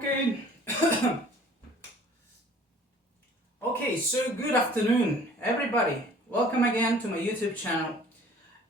Okay. Okay, so good afternoon, everybody. Welcome again to my YouTube channel.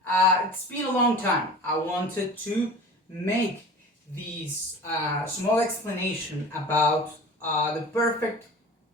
It's been a long time. I wanted to make these small explanation about the perfect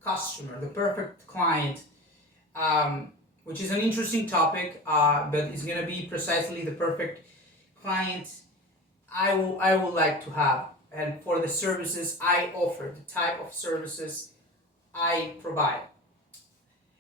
customer, the perfect client, which is an interesting topic, but it's going to be precisely the perfect client I would like to have, and for the services I offer, the type of services I provide.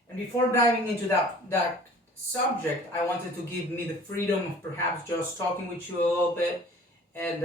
And before diving into that subject, I wanted to give me the freedom of perhaps just talking with you a little bit, and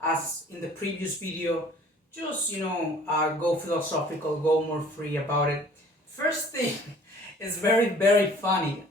as in the previous video, just go philosophical, go more free about it. First thing is very funny.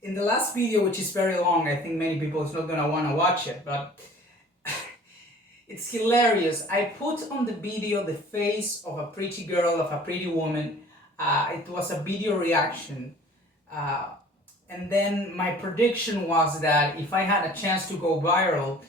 In the last video, which is very long, I think many people is not gonna wanna watch it, but it's hilarious. I put on the video the face of a pretty girl, of a pretty woman. It was a video reaction. And then my prediction was that if I had a chance to go viral,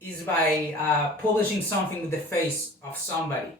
is by publishing something with the face of somebody.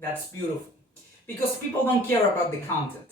That's beautiful. Because people don't care about the content.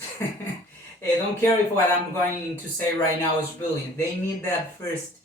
They don't care if what I'm going to say right now is brilliant. They need that first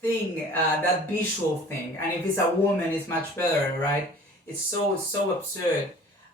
thing, that visual thing. And if it's a woman, it's much better, right? It's so absurd.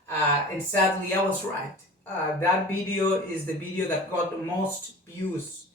And sadly, I was right. That video is the video that got the most views.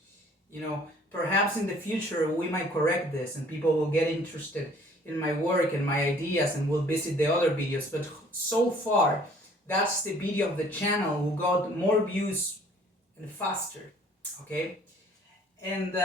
Perhaps in the future we might correct this and people will get interested in my work and my ideas and will visit the other videos. But so far, that's the video of the channel who got more views and faster, okay? And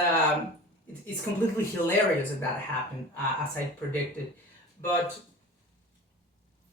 it's completely hilarious that happened, as I predicted. But,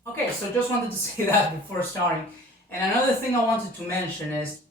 okay, so just wanted to say that before starting. And another thing I wanted to mention is,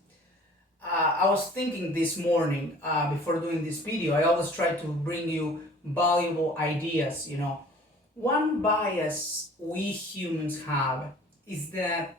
I was thinking this morning, before doing this video, I always try to bring you valuable ideas, One bias we humans have is that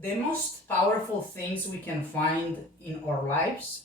the most powerful things we can find in our lives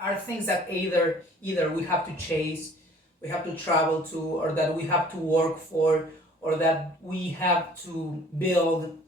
are things that either we have to chase, we have to travel to, or that we have to work for, or that we have to build.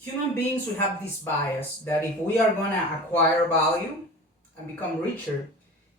Human beings, we have this bias that if we are going to acquire value and become richer,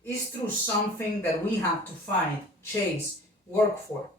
is through something that we have to find, chase, work for.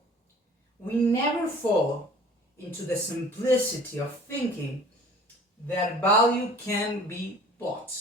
We never fall into the simplicity of thinking that value can be bought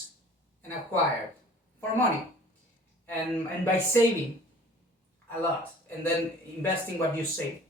and acquired for money and by saving a lot and then investing what you save.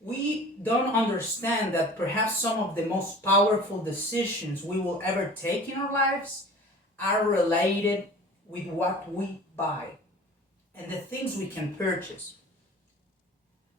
We don't understand that perhaps some of the most powerful decisions we will ever take in our lives are related with what we buy and the things we can purchase.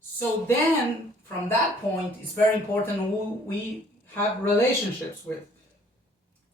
So then, from that point, it's very important who we have relationships with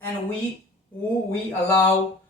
and who we allow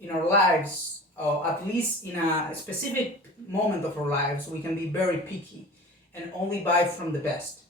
in our lives, or at least in a specific moment of our lives, we can be very picky and only buy from the best,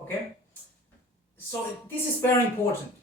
okay? So this is very important.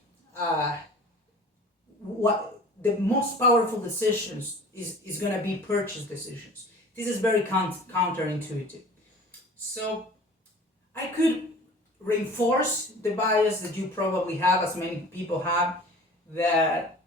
What the most powerful decisions is going to be purchase decisions. This is very counterintuitive. So I could reinforce the bias that you probably have, as many people have, that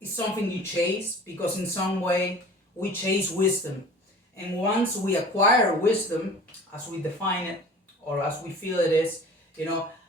is something you chase, because in some way we chase wisdom. And once we acquire wisdom, as we define it, or as we feel it is,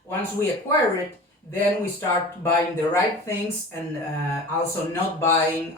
once we acquire it, then we start buying the right things and also not buying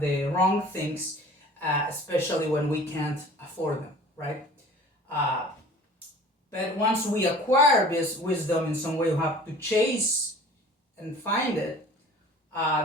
the wrong things, especially when we can't afford them, right? But once we acquire this wisdom in some way, we have to chase and find it,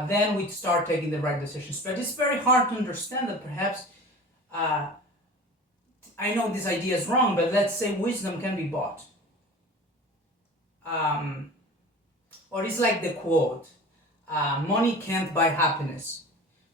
then we start taking the right decisions. But it's very hard to understand that perhaps, I know this idea is wrong, but let's say wisdom can be bought. Or it's like the quote, money can't buy happiness.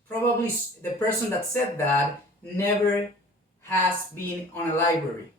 Probably the person that said that never has been on a library.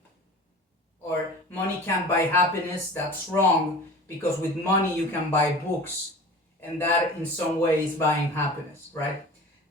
Or money can't buy happiness, that's wrong, because with money you can buy books, and that in some way is buying happiness, right?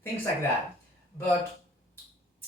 Things like that. But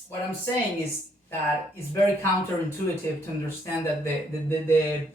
what I'm saying is, that is very counterintuitive to understand that the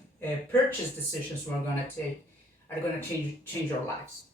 purchase decisions we're going to take are going to change our lives.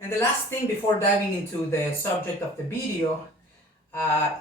And the last thing before diving into the subject of the video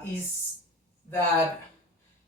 is that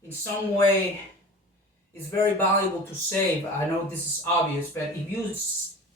in some way it's very valuable to save. I know this is obvious, but if you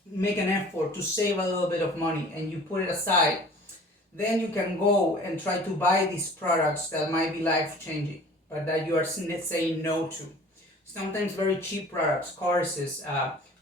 make an effort to save a little bit of money and you put it aside, then you can go and try to buy these products that might be life-changing, but that you are saying no to. Sometimes very cheap products, courses,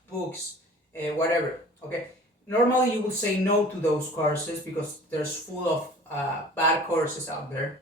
books, whatever, okay? Normally you will say no to those courses because there's full of bad courses out there,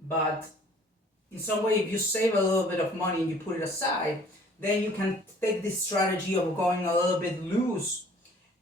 but in some way, if you save a little bit of money and you put it aside, then you can take this strategy of going a little bit loose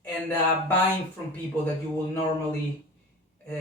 and buying from people that you will normally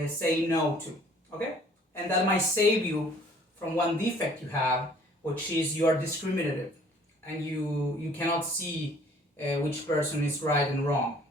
say no to, okay? And that might save you from one defect you have, which is you are discriminative and you cannot see which person is right and wrong.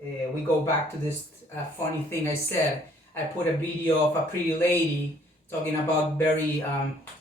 We go back to this funny thing I said. I put a video of a pretty lady talking about very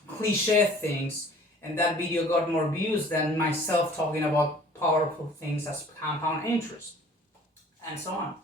cliche things, and that video got more views than myself talking about powerful things as compound interest and so on.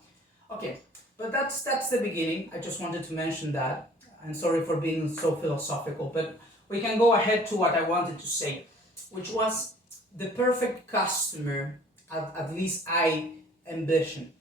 Okay, but that's the beginning. I just wanted to mention that. I'm sorry for being so philosophical, but we can go ahead to what I wanted to say, which was the perfect customer, at least I envision.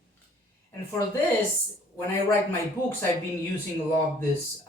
And for this, when I write my books, I've been using a lot of this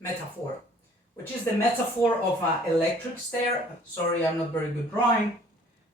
metaphor, which is the metaphor of an electric stair. Sorry, I'm not very good drawing,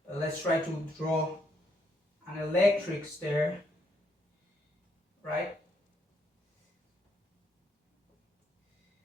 but let's try to draw an electric stair, right?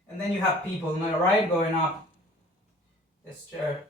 And then you have people, right, going up this stair,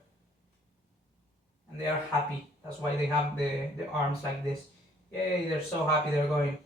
and they are happy. That's why they have the arms like this. Yay, they're so happy they're going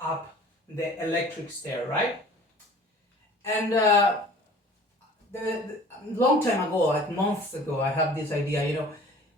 up the electric stair, right? And the long time ago, like months ago, I had this idea,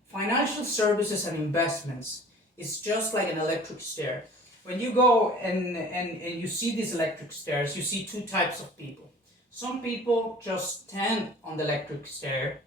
financial services and investments is just like an electric stair. When you go and you see these electric stairs, you see two types of people. Some people just stand on the electric stair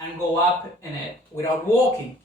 and go up in it without walking.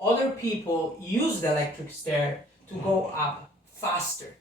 Other people use the electric stair to go up faster.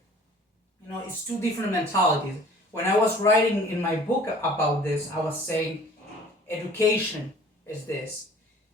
It's two different mentalities. When I was writing in my book about this, I was saying education is this.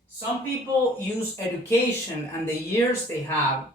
Some people use education and the years they have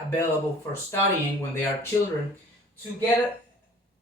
available for studying when they are children to get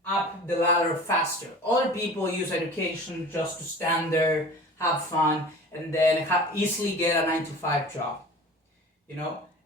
up the ladder faster. Other people use education just to stand there, have fun, and then easily get a 9-to-5 job.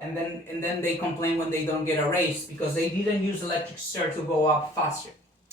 And then they complain when they don't get a raise because they didn't use electric stair to go up faster.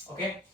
Okay?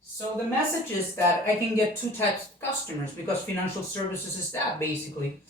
So the message is that I can get two types of customers because financial services is that basically.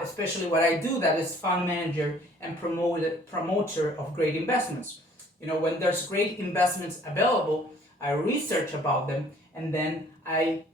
Especially what I do, that is fund manager and promoter of great investments. When there's great investments available, I research about them and then I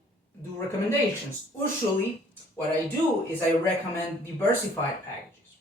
do recommendations. Usually what I do is I recommend diversified packages,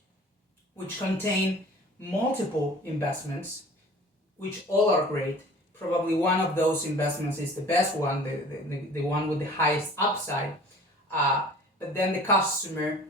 which contain multiple investments, which all are great. Probably one of those investments is the best one, the one with the highest upside. But then the customer,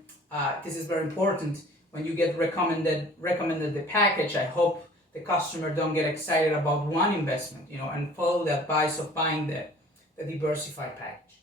this is very important, when you get recommended the package, I hope the customer don't get excited about one investment, and follow the advice of buying the diversified package,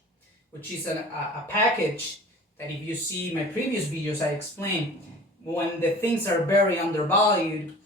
which is a package that if you see my previous videos, I explain when the things are very undervalued,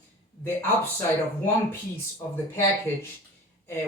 the upside of one piece of the package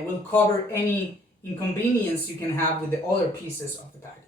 will cover any inconvenience you can have with the other pieces of the package.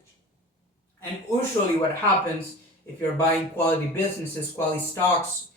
And usually what happens if you're buying quality businesses, quality stocks,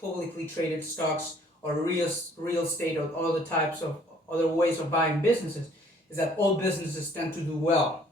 publicly traded stocks, or real estate, or other types of other ways of buying businesses, is that all businesses tend to do well.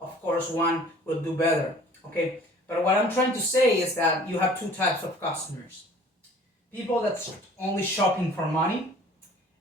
Of course, one will do better, okay? But what I'm trying to say is that you have two types of customers. People that's only shopping for money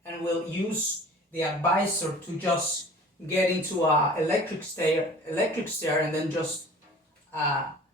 and will use the advisor to just get into a electric stair and then just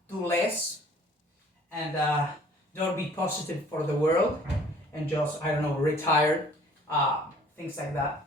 do less and don't be positive for the world. and just, I don't know, retire, things like that.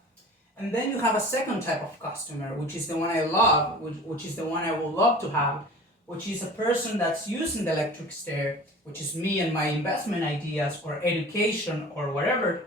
And then you have a second type of customer, which is the one I love, which is the one I would love to have, which is a person that's using the electric stair, which is me and my investment ideas or education or whatever,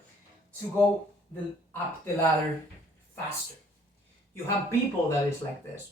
to go up the ladder faster. You have people that is like this.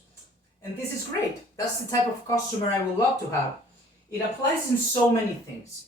And this is great. That's the type of customer I would love to have. It applies in so many things.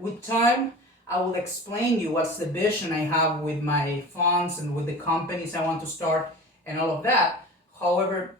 With time, I will explain you what's the vision I have with my funds and with the companies I want to start and all of that. However,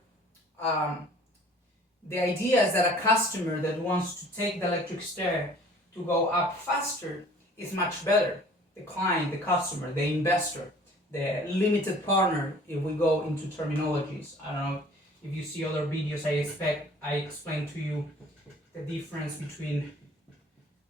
the idea is that a customer that wants to take the electric stair to go up faster is much better. The client, the customer, the investor, the limited partner, if we go into terminologies. I don't know if you see other videos, I explain to you the difference between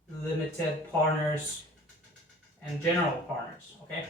limited partners and general partners, okay?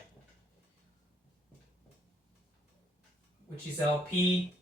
Which is LP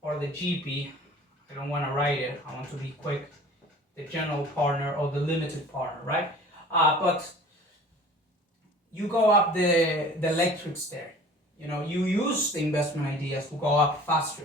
or the GP. I don't want to write it, I want to be quick. The general partner or the limited partner, right? But you go up the electric stair. You know, you use the investment ideas to go up faster,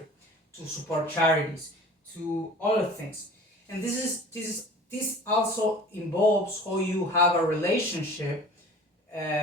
to support charities, to other things. And this also involves how you have a relationship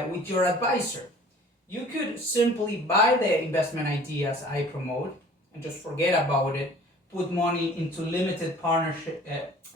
with your advisor. You could simply buy the investment ideas I promote and just forget about it, put money into limited partnership,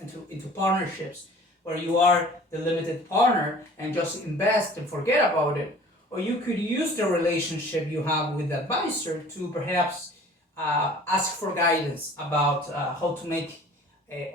into partnerships where you are the limited partner and just invest and forget about it. Or you could use the relationship you have with the advisor to perhaps ask for guidance about how to make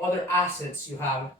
other assets you have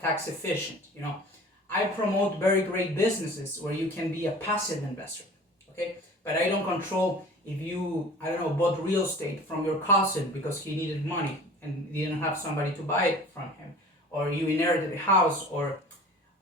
tax efficient. You know, I promote very great businesses where you can be a passive investor, okay? But I don't control if you, I don't know, bought real estate from your cousin because he needed money and didn't have somebody to buy it from him, or you inherited a house, or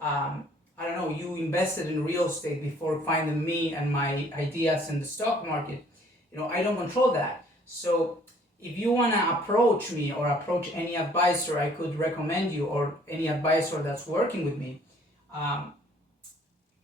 I don't know, you invested in real estate before finding me and my ideas in the stock market. You know, I don't control that. So if you want to approach me or approach any advisor I could recommend you, or any advisor that's working with me,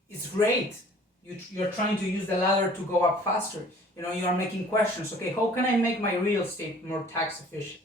it's great. You're trying to use the ladder to go up faster. You know, you are making questions. Okay, how can I make my real estate more tax efficient?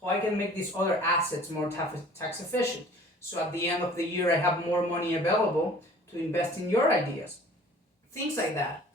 How I can make these other assets more tax efficient? So at the end of the year, I have more money available to invest in your ideas. Things like that.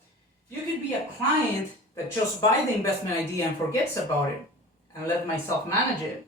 You could be a client that just buy the investment idea and forgets about it and let myself manage it.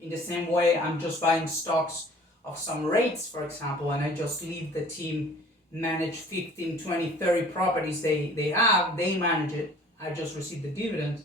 In the same way, I'm just buying stocks of some rates, for example, and I just leave the team manage 15, 20, 30 properties they have, they manage it, I just receive the dividends.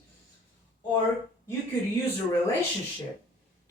Or you could use a relationship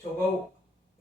to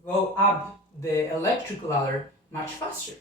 go up the electric ladder much faster.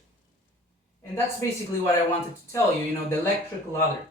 And that's basically what I wanted to tell you, the electric ladder.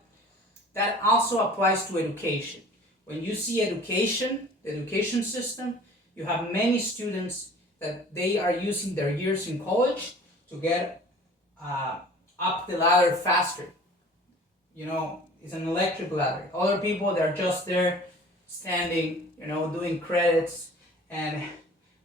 That also applies to education. When you see education, the education system, you have many students that they are using their years in college to get up the ladder faster. It's an electric ladder. Other people, they're just there standing, doing credits and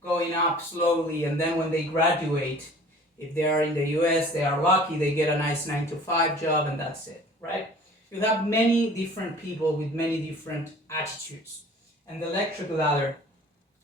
going up slowly, and then when they graduate, if they are in the US, they are lucky, they get a nice 9-to-5 job and that's it, right? You have many different people with many different attitudes. And the electric ladder,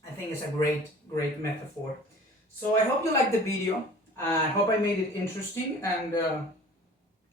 I think, is a great metaphor. So I hope you liked the video. I hope I made it interesting, and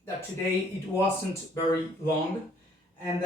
that today it wasn't very long. And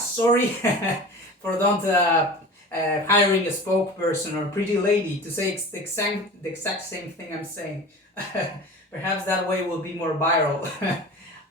sorry for not hiring a spokesperson or a pretty lady to say the exact same thing I'm saying. Perhaps that way will be more viral.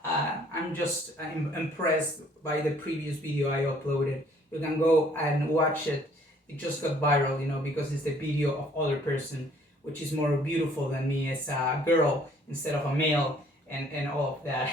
I'm impressed by the previous video I uploaded. You can go and watch it. It just got viral, because it's the video of other person, which is more beautiful than me as a girl instead of a male, and all of that.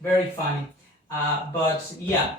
Very funny. But yeah,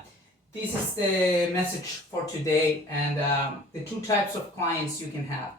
this is the message for today, and the two types of clients you can have.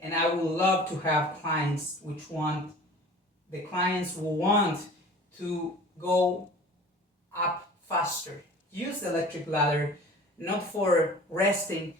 And I would love to have clients who want to go up faster. Use the electric ladder, not for resting,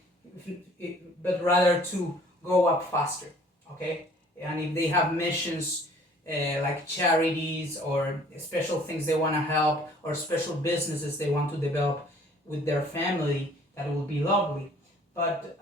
but rather to go up faster, okay? And if they have missions like charities or special things they want to help or special businesses they want to develop with their family, that will be lovely. But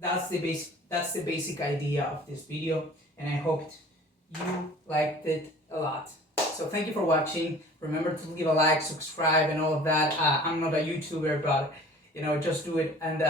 that's the basic idea of this video, and I hoped you liked it a lot. So thank you for watching. Remember to leave a like, subscribe, and all of that. I'm not a YouTuber, but just do it. And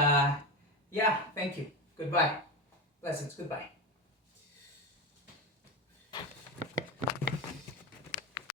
yeah, thank you. Goodbye. Blessings. Goodbye.